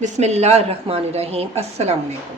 बिस्मिल्लाहिर्रहमानिर्रहीम। अस्सलाम वालेकुम।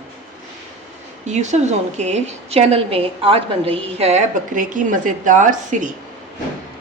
यूसुफ जोन के चैनल में आज बन रही है बकरे की मज़ेदार सिरी।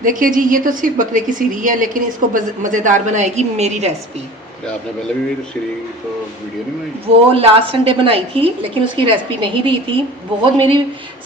देखिए जी, ये तो सिर्फ बकरे की सिरी है, लेकिन इसको मज़ेदार बनाएगी मेरी रेसिपी। आपने पहले भी सिरी तो वीडियो नहीं बनाई? वो लास्ट संडे बनाई थी, लेकिन उसकी रेसिपी नहीं दी थी। बहुत मेरी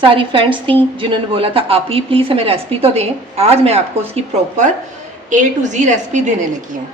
सारी फ्रेंड्स थी जिन्होंने बोला था आप ही प्लीज़ हमें रेसिपी तो दें। आज मैं आपको उसकी proper A to Z recipe देने लगी हूँ।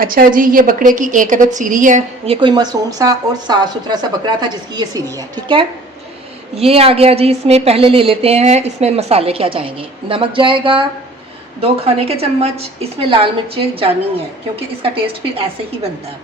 अच्छा जी, ये बकरे की एक अदद सीरी है। ये कोई मासूम सा और साफ़ सुथरा सा बकरा था जिसकी ये सीरी है, ठीक है। ये आ गया जी। इसमें पहले ले लेते हैं, इसमें मसाले क्या जाएंगे। नमक जाएगा 2 खाने के चम्मच। इसमें लाल मिर्चें जानी है क्योंकि इसका टेस्ट फिर ऐसे ही बनता है।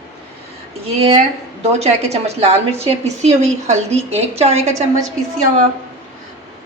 ये है 2 चाय के चम्मच लाल मिर्चें पिसी हुई। हल्दी 1 चाय का चम्मच पिसा हुआ।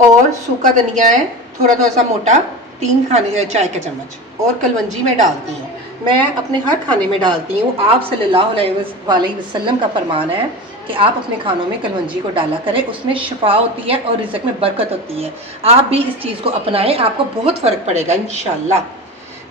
और सूखा धनिया है थोड़ा थोड़ा सा मोटा 3 खाने चाय के चम्मच। और कलवंजी मैं डालती हूँ, मैं अपने हर खाने में डालती हूँ। आप सल्लल्लाहु अलैहि वसल्लम का फरमान है कि आप अपने खानों में कलवंजी को डाला करें, उसमें शिफा होती है और रिज़्क़ में बरकत होती है। आप भी इस चीज़ को अपनाएं, आपको बहुत फ़र्क पड़ेगा इंशाल्लाह।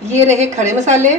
ये रहे खड़े मसाले,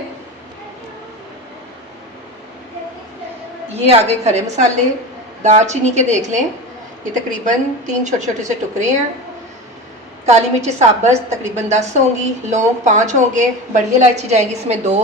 ये आगे खड़े मसाले। दालचीनी के देख लें, ये तकरीबन 3 छोटे छोटे से टुकड़े हैं। काली मिर्च साबत तकरीबन 10 होंगी। लौंग 5 होंगे। बड़ी इलायची जाएगी इसमें 2,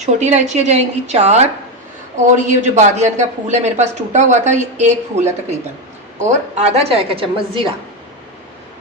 छोटी इलायचियाँ जाएंगी 4। और ये जो बादियान का फूल है मेरे पास टूटा हुआ था, ये 1 फूल है तकरीबन। और आधा चाय का चम्मच ज़ीरा।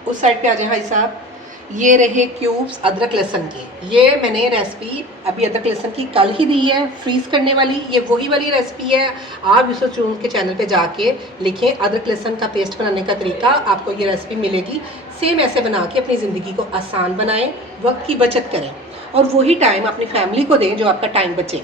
उस साइड पे आ जाए भाई साहब। ये रहे क्यूब्स अदरक लहसुन के। ये मैंने रेसिपी अभी अदरक लहसुन की कल ही दी है, फ्रीज़ करने वाली। ये वही वाली रेसिपी है। आप यूसुफ जोन के चैनल पे जाके लिखें अदरक लहसुन का पेस्ट बनाने का तरीका, आपको ये रेसिपी मिलेगी। सेम ऐसे बना के अपनी ज़िंदगी को आसान बनाएं, वक्त की बचत करें और वही टाइम अपनी फैमिली को दें जो आपका टाइम बचे।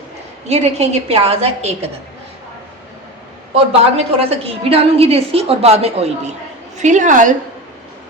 ये देखें, ये प्याज है 1 अदद। और बाद में थोड़ा सा घी भी डालूंगी देसी, और बाद में ऑयल भी। फ़िलहाल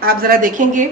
आप ज़रा देखेंगे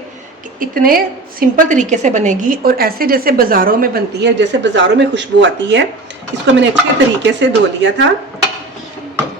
कि इतने सिंपल तरीके से बनेगी और ऐसे जैसे बाज़ारों में बनती है, जैसे बाज़ारों में खुशबू आती है। इसको मैंने अच्छे तरीके से धो लिया था।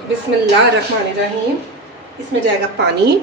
बिस्मिल्लाहिर्रहमानिर्रहीम। इसमें जाएगा पानी,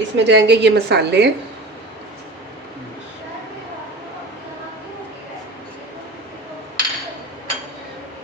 इसमें जाएंगे ये मसाले,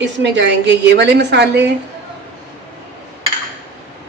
इसमें जाएंगे ये वाले मसाले,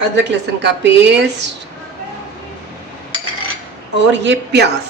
अदरक लहसुन का पेस्ट और ये प्याज।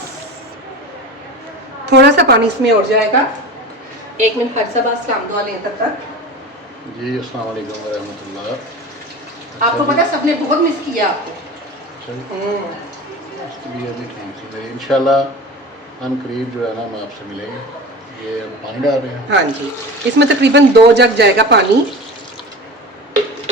थोड़ा सा पानी इसमें और जाएगा। 1 मिनट हर सब सलाम दुआ लें तब तक। जी अस्सलाम वालेकुम रहमतुल्लाह। आपको पता है सबने बहुत मिस किया आपको। इंशाल्लाह अनकरीब जो है ना मैं आपसे मिलेंगे। ये पानी डाल रहे हैं? हाँ जी, इसमें तकरीबन 2 जग जाएगा पानी।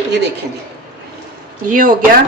ये देखें जी, ये हो गया।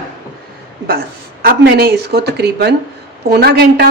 बस अब मैंने इसको तकरीबन पौना घंटा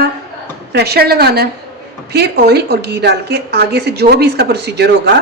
प्रेशर लगाना है। फिर ऑयल और घी डाल के आगे से जो भी इसका प्रोसीजर होगा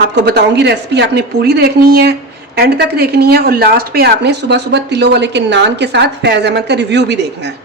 आपको बताऊंगी। रेसिपी आपने पूरी देखनी है, एंड तक देखनी है। और लास्ट पे आपने सुबह सुबह तिलों वाले के नान के साथ फैज़ अहमद का रिव्यू भी देखना है।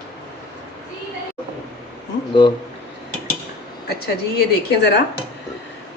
अच्छा जी, ये देखिए ज़रा,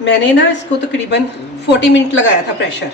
मैंने ना इसको तकरीबन 40 मिनट लगाया था प्रेशर।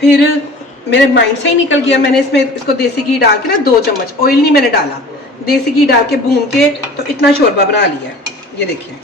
फिर मेरे माइंड से ही निकल गया, मैंने इसको देसी घी डाल के ना 2 चम्मच, ऑयल नहीं मैंने डाला, देसी घी डाल के भून के तो इतना शोरबा बना लिया। ये देखिए,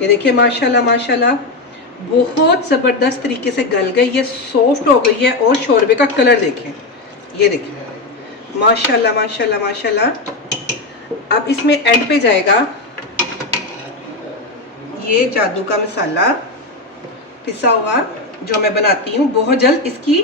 ये देखिए, माशाल्लाह माशाल्लाह बहुत ज़बरदस्त तरीके से गल गई है, सॉफ्ट हो गई है। और शोरबे का कलर देखें, ये देखिए, माशाल्लाह माशाल्लाह माशाल्लाह। अब इसमें एंड पे जाएगा ये जादू का मसाला पिसा हुआ जो मैं बनाती हूँ। बहुत जल्द इसकी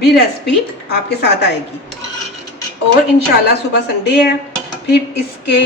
भी रेसिपी आपके साथ आएगी। और इंशाल्लाह सुबह संडे है, फिर इसके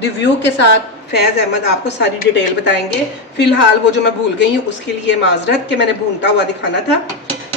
रिव्यू के साथ फैज़ अहमद आपको सारी डिटेल बताएंगे। फ़िलहाल वो जो मैं भूल गई हूँ उसके लिए माजरत कि मैंने भूनता हुआ दिखाना था।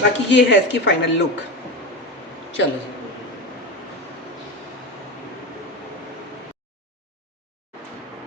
बाकी ये है इसकी फ़ाइनल लुक। चलो,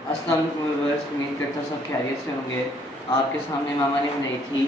अस्सलाम वालेकुम व्यूअर्स, उम्मीद करता हूँ सब खैरियत से होंगे। आपके सामने मामा ने बनाई थी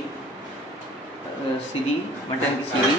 सीरी, मटन की सीरी।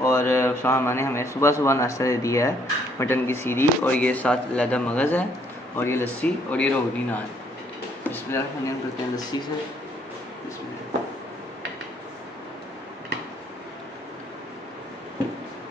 और मामा ने हमें सुबह सुबह नाश्ता दे दिया है, मटन की सीरी। और ये साथ लहदा मगज़ है, और ये लस्सी, और ये रोगनी नान। बिस्मिल्लाह हम करते हैं लस्सी से।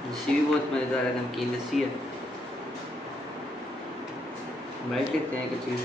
लस्सी भी बहुत मज़ेदार है, नमकीन लस्सी है। बैठ लेते हैं कि चीज़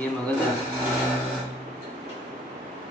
ये मगज़ है,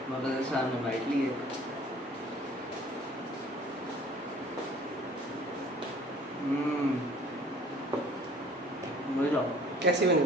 मगज़ के सामने वाइट ली है। मज़ा कैसी बनी?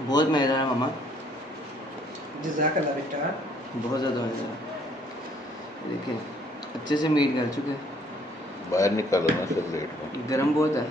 बहुत मज़ेदार है मामा, जज़ाकल्लाह बेटा। बहुत ज़्यादा मज़ेदार। देखिए अच्छे से मीट कर चुके हैं, बाहर निकालो ना सब प्लेट में। गरम बहुत है।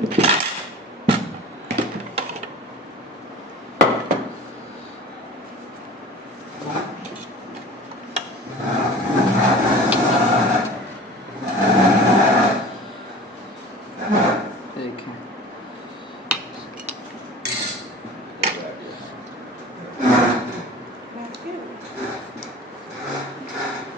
देखिए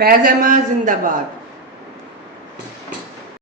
फैज़ अहमद जिंदाबाद।